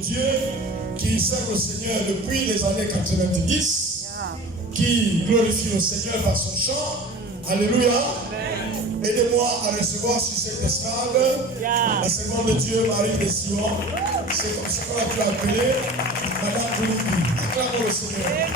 Dieu qui servent le Seigneur depuis les années 90, qui glorifie le Seigneur par son chant. Alléluia. Aidez-moi à recevoir sur cette estrade la servante de Dieu, Marie de Sion. C'est comme ça qu'on a pu appeler Madame Boulombi. Acclamons le Seigneur.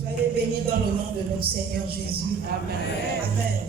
Soyez bénis dans le nom de notre Seigneur Jésus. Amen. Amen.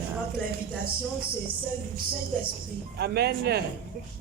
Je crois que l'invitation, c'est celle du Saint-Esprit. Amen.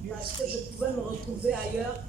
Parce que je pouvais me retrouver ailleurs,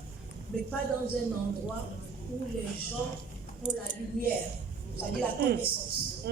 mais pas dans un endroit où les gens ont la lumière, c'est-à-dire la connaissance.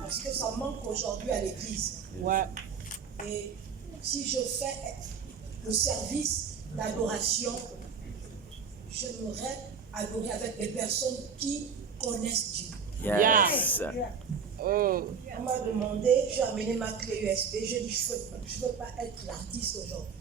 Parce que ça manque aujourd'hui à l'église. Ouais. Et si je fais le service d'adoration, j'aimerais adorer avec des personnes qui connaissent Dieu. Yes. Oh. On m'a demandé, j'ai amené ma clé USB, j'ai dit je ne veux pas être l'artiste aujourd'hui.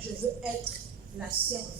Je veux être la servante.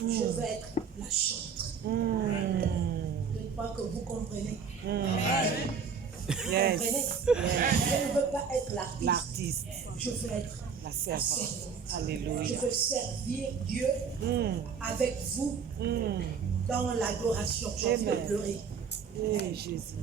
Je veux être la chanteuse. Je crois que vous comprenez. Vous Yes. comprenez? Je ne veux pas être L'artiste. Je veux être La la servante. servante. Je Alléluia. veux servir Dieu avec vous dans l'adoration. J'ai envie de Amen. pleurer. Eh, Jésus.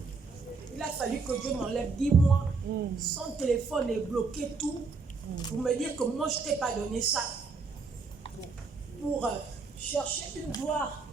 Il a fallu que Dieu m'enlève 10 mois. Son téléphone est bloqué, tout. Pour me dire que moi, je ne t'ai pas donné ça. Pour chercher une gloire.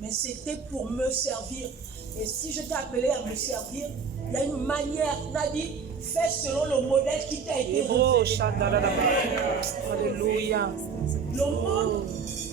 Mais c'était pour me servir. Et si je t'ai appelé à me servir, il y a une manière. On a dit, fais selon le modèle qui t'a été Oh, révélé. Shandadadaba. Alléluia. Le monde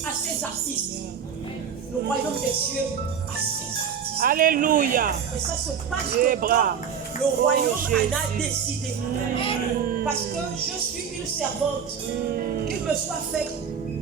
a ses artistes. Le royaume des cieux a ses artistes. Alléluia. Et ça se passe Eh, comme bras. le royaume Jésus. en a décidé. Parce que je suis une servante. Qu'il me soit fait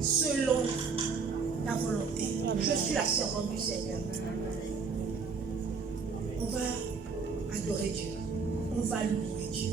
selon ta volonté. Je suis la servante du Seigneur. On va adorer Dieu. On va louer Dieu.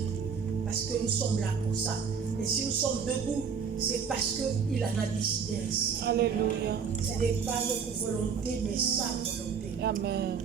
Parce que nous sommes là pour ça. Et si nous sommes debout, c'est parce qu'il en a décidé ainsi. Alléluia. Ce n'est pas notre volonté, mais sa volonté. Amen.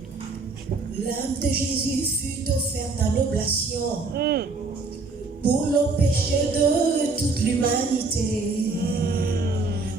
L'âme de Jésus fut offerte en oblation pour le péché de toute l'humanité.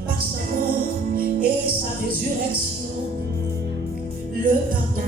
Par sa mort et sa résurrection, le pardon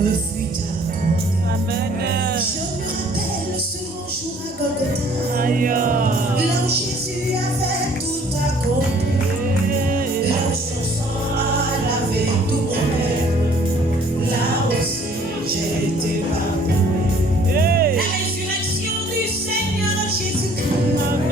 me fut accordé. Amen. Je me rappelle ce grand jour à Golgotha, Aïe. là où Jésus avait tout accompli, là où son sang a lavé tout mon rêve, là aussi j'ai été pardonné. Hey. La résurrection du Seigneur Jésus-Christ Amen.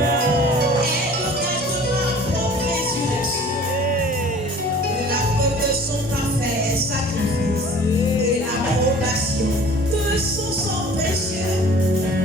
est l'occasion de ma propre résurrection. Hey. La preuve de son parfait sacrifice et l'approbation de son sang précieux.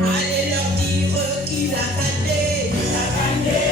Allez leur dire qu'il a gagné, il a gagné.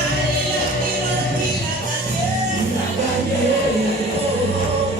Allez leur dire qu'il a gagné, il a gagné. Oh,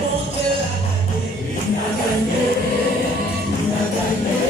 mon Dieu a gagné, il a gagné, il a gagné.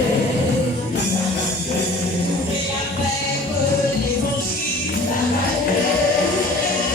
Tournez avec l'évangile, il a gagné.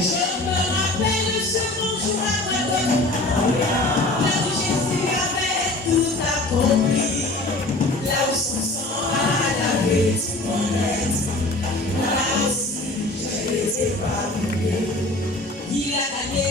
Je me rappelle ce grand jour à Golgotha, là où Jésus avait tout accompli, là où son sang a lavé tout mon être, là aussi j'ai été pardonné. Il a gagné,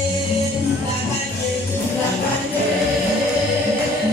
il a gagné, il a gagné.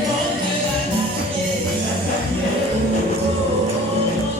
Mon Dieu a gagné, il a gagné. Oh, mon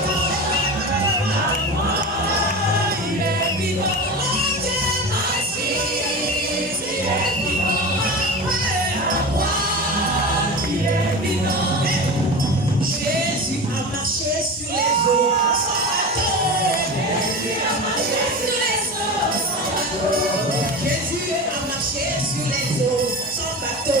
Jésus a marché sur les eaux sans bateau.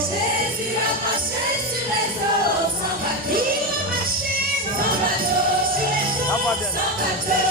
Jésus a marché sur les eaux sans bateau. Il a marché sans bateau sur les eaux sans bateau.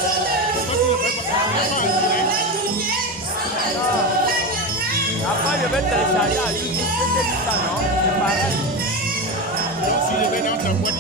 La lumière sans bateau. Après, je vais télécharger à YouTube. C'est ça, non? C'est pareil. Donc, si je vais dans ta boîte,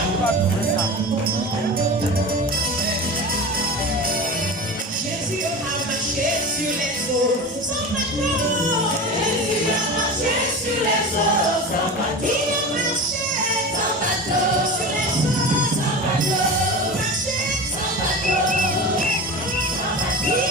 Tu vas trouver ça. Jésus a marché sur les eaux sans bateau. Jésus a marché sur les eaux sans bateau. Il a marché sans bateau sur les eaux sans bateau. Marché sans bateau. Il a marché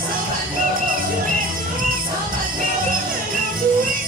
sans bateau sur les eaux sans bateau.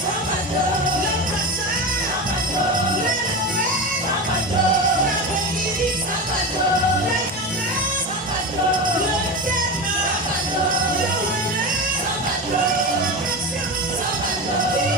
Sans bateau. Le passage sans bateau. Le lever sans bateau. L'après-midi sans bateau. Le lendemain sans bateau. Le demain sans bateau. Le relais sans bateau. La passion sans bateau.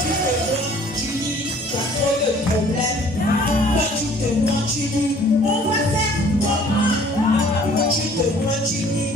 Tu te vois, tu dis, tu as trop de problèmes. Quand tu te vois, tu dis, on va faire comment? Tu te vois, tu dis,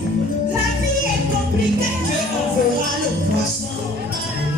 la vie est compliquée. Dieu enverra le poisson,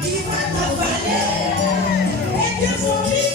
il va t'avaler. Et te vomir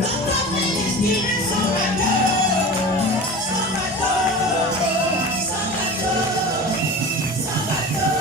dans ta destinée sans bateau. Sans bateau, sans bateau, sans bateau,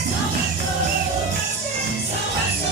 sans bateau, sans bateau.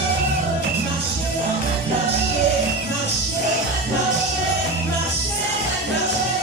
Marcher, marcher, marcher, marcher, marcher,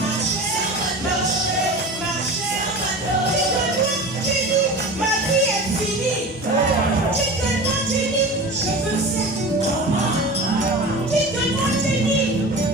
marcher, marcher, marcher, marcher. Tu dis, ma vie est finie. Tu dis, je veux faire comment? Tu dis,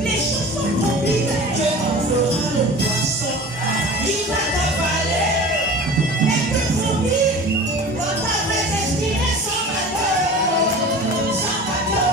les choses sont compliquées. Dieu enverra le poisson, il va t'avaler et te vomir dans ta vraie destinée sans bateau. Sans bateau,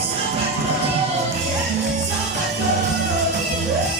sans bateau, sans bateau,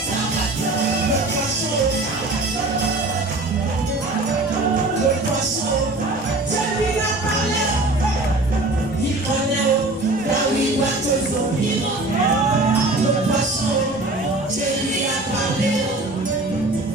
sans bateau. Le poisson, Dieu lui a parlé. Il connaît là où il va te vomir. Le poisson, Dieu lui a parlé.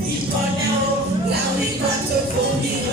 Il connaît là où il va te vomir.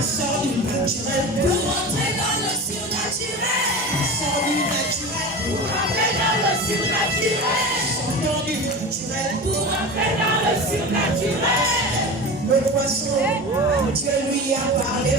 Sors du naturel pour rentrer dans le surnaturel. Sors du naturel pour rentrer dans le surnaturel. Sors du naturel pour rentrer dans le surnaturel. Le poisson, Dieu lui a parlé.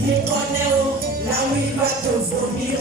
Il connaît là où il va te vomir.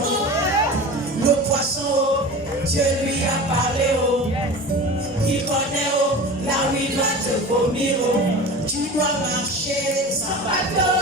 Le poisson, Dieu lui a parlé. Il connaît là où il va te vomir. Tu dois marcher sans bateau,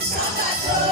sans bateau,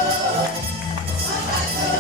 sans bateau,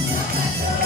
sans bateau.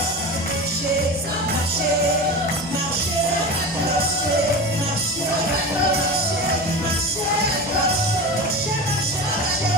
Marcher, sans marcher, marcher, marcher, marcher, marcher, marcher, marcher,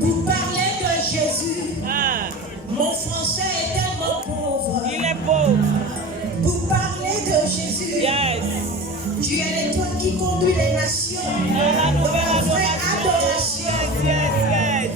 Pour parler de Jésus, mon français est tellement pauvre. Il est pauvre. Pour parler de Jésus, Yes. tu es l'étoile qui conduit les nations. La Dans nouvelle la vraie adoration. adoration. Yes.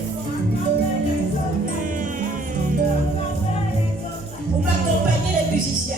Pour m'accompagner les musiciens.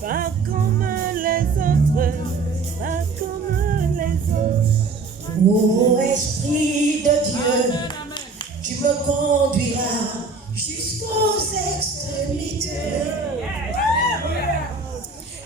Pas comme les autres. Pas comme les autres. Ô Esprit de Dieu, tu me conduiras jusqu'aux extrémités.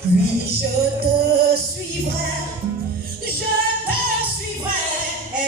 Oui, je te suivrai,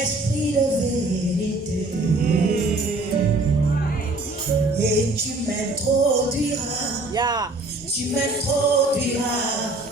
Esprit de vérité. Et tu m'introduiras, Yeah. tu m'introduiras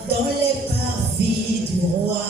dans les parvis du roi.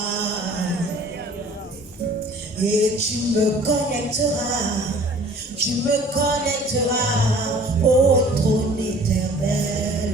Et tu me connecteras au trône éternel.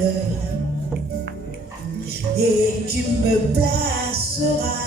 Et tu me placeras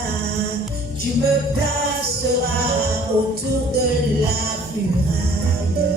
autour de la muraille.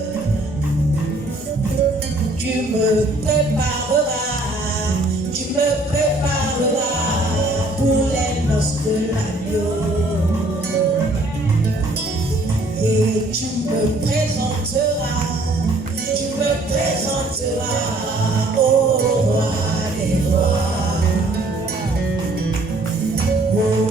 Tu me prépareras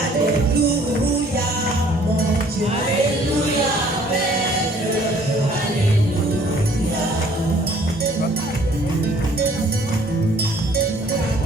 Alléluia, mon Dieu. Alléluia, Alléluia.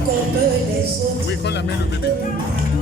Comme les autres. Oui, qu'on amène le bébé.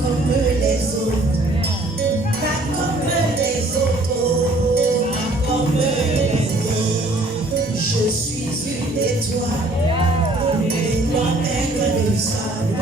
Comme les autres. Pas comme les autres. Pas comme les autres. Je suis une étoile. Et non un grain de sable.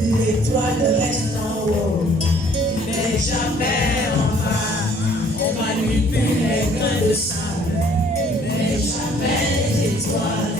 L'étoile reste en haut. Mais jamais en bas. On manipule les grains de sable. Mais jamais les étoiles.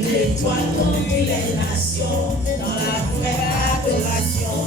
L'étoile conduit les nations dans la vraie adoration.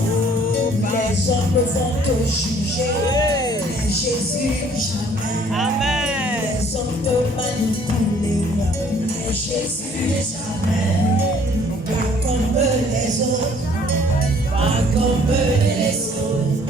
Les hommes vont te juger, mais Jésus jamais. Amen. Les hommes te manipulent, mais Jésus jamais. Pas comme les autres, pas comme les autres,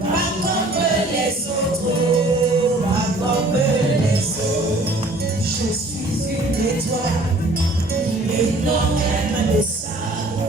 pas comme les autres, pas comme les autres. Je suis une étoile. Et non, même le sable,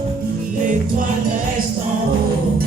l'étoile reste en haut,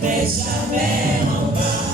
mais jamais en bas.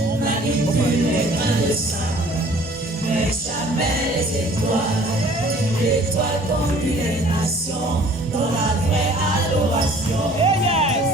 On manipule les grains de sable, mais jamais les étoiles. L'étoile conduit les nations dans la vraie adoration. Hey, yes.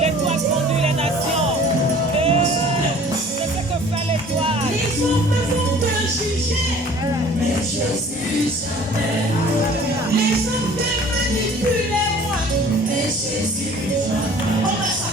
L'étoile conduit les nations. C'est ce que fait l'étoile. Les hommes vont te juger, mais Jésus jamais. Les hommes te manipulent, moi, mais Jésus jamais. On va ça.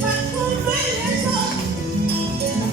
Pas comme les autres,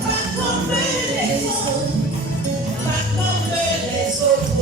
pas comme les autres, pas comme les autres,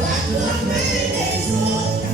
pas comme les autres.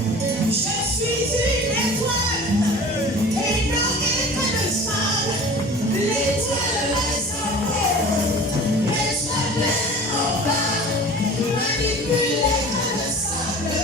Je suis une étoile, et non un grain de sable. L'étoile reste en haut, mais jamais en bas. Manipule les grains de sable,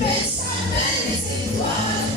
mais jamais les étoiles.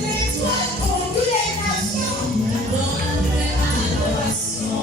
L'étoile conduit les nations dans la vraie adoration.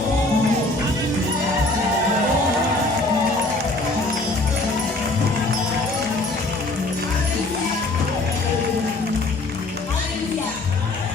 Alléluia.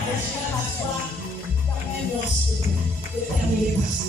Et je vais m'asseoir quand même lorsque de terminer par ça.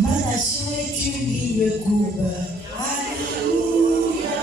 Ma nation est une ligne courbe. Alléluia.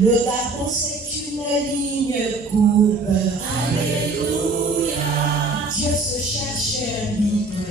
Le Gabon c'est une ligne courbe. Alléluia. Dieu se cherche un libre.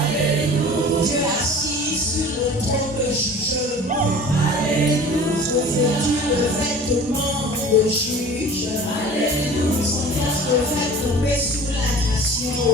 Alléluia. Dieu assis sur le trône de jugement. Alléluia. Revêtu le vêtement de juge. Alléluia. Son casque va tomber sous la nation.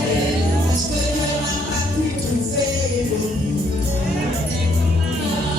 Alléluia. Parce que Dieu n'a pas pu trouver le libre.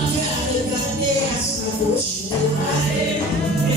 Dieu a regardé à sa gauche.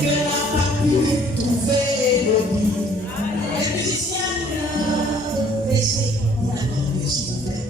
Dieu n'a pas pu trouver le libre. Les musiciens, laissez, on accorde Dieu s'il vous plaît.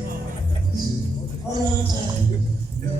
On entre,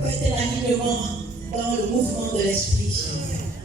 faites l'alignement dans le mouvement de l'esprit.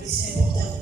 Et c'est important.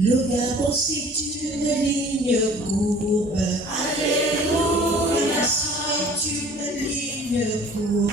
Le Gabon c'est une ligne courbe. Alléluia. La nation est une ligne courbe.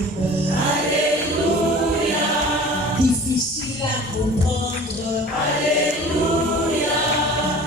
Alléluia. Difficile à comprendre. Alléluia.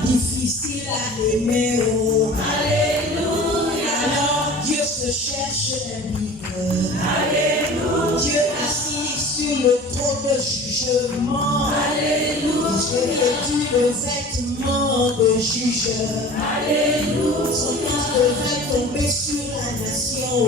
Difficile à aimer. Oh. Alléluia. Alors Dieu se cherche un libre. Alléluia. Dieu assis sur le trône de jugement. Alléluia. Revêtu le vêtement de juge. Alléluia. Son casque va tomber sur la nation.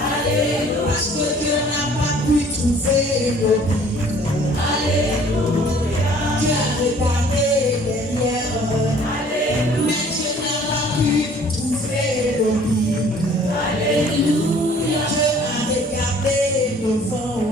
Alléluia. Parce que Dieu n'a pas pu trouver le libre. Alléluia. Dieu a regardé derrière. Alléluia. Mais Dieu n'a pas pu trouver le libre. Alléluia. Dieu a regardé devant.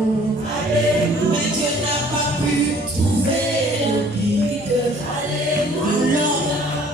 Alléluia. Mais Dieu n'a pas pu trouver le libre. Alléluia. Alors,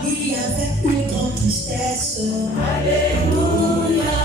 il y avait une grande tristesse. Alléluia.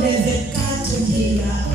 Les 24 vieillards.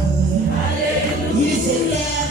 Alléluia. Ils étaient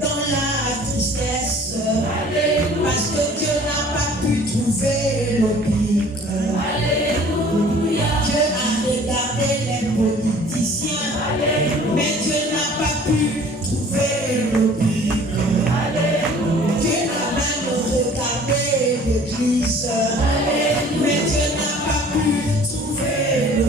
dans la tristesse. Alléluia. Parce que Dieu n'a pas pu trouver le libre. Alléluia. Dieu a regardé les politiciens. Alléluia. Mais Dieu n'a pas pu trouver le libre. Alléluia. Dieu a même regardé l'église. Alléluia. Mais Dieu n'a pas pu trouvé le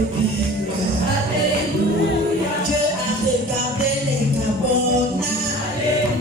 Big. Alléluia. Dieu a regardé les Gabonas.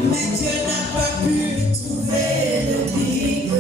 Mais Dieu n'a pas pu trouver le Big.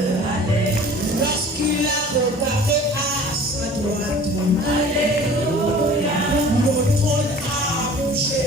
Lorsqu'il a regardé à sa droite. Alléluia. Le trône a bougé.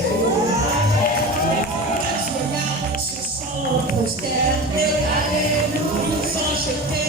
Les se sont prosternés. Alléluia. Ils ont jeté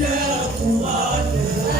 leur couronne.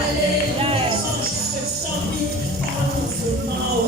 Alléluia. Les anges se sont mis en mouvement.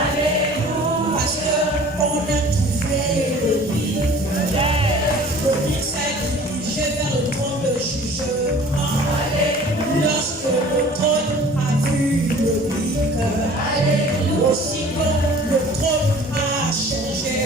Alléluia. Parce qu'on a trouvé le Big. Le Big s'est dirigé vers le trône de jugement. Alléluia. Lorsque le trône a vu le Big. Alléluia. Aussitôt le trône a changé.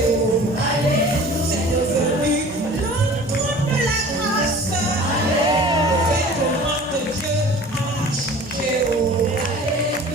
Alléluia. C'est devenu le trône de la grâce. Alléluia. Le vêtement de Dieu a changé. Alléluia.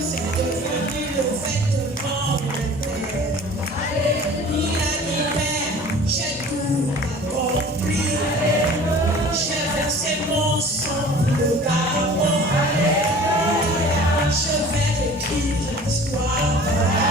C'est devenu le vêtement de terre. Alléluia. Il a dit, Père, j'ai tout accompli. Alléluia. J'ai versé mon sang pour le garant. Alléluia. Je vais écrire l'histoire.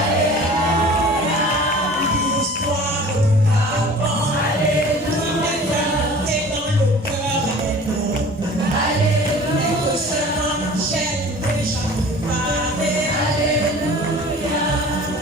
Alléluia. L'histoire du garant. Alléluia. Il est monté dans le cœur des hommes. Alléluia. Et que seulement j'ai déjà préparé. Alléluia.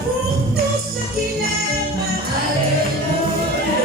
Pour tous ceux qui l'aiment. Alléluia.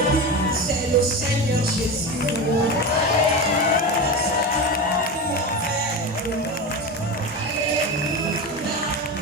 C'est le Seigneur Jésus.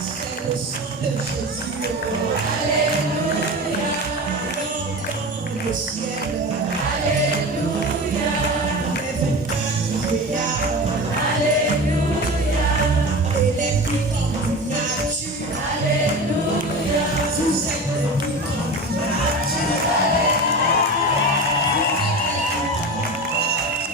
C'est le sang de Jésus. Alléluia. Dans le ciel. Alléluia. Les 24 vieillards. Alléluia. Et les piquants du nature. Alléluia. Vous êtes les piquants du nature.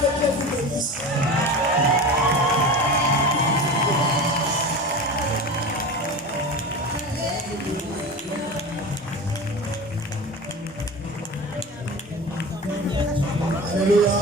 Que Dieu vous bénisse. Alléluia.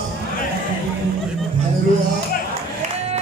Alléluia.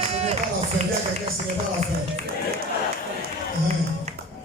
Ce n'est pas la fin. Dis à quelqu'un, ce n'est pas la fin.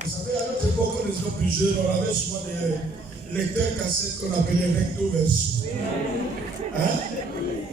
Vous savez, à notre époque, quand nous étions plus jeunes, on avait souvent des lecteurs cassettes qu'on appelait recto verso.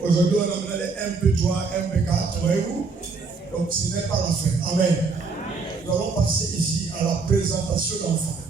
Aujourd'hui, on a les MP3, MP4, voyez-vous? Donc, ce n'est pas la fin. Amen. Nous allons passer ici à la présentation d'enfants.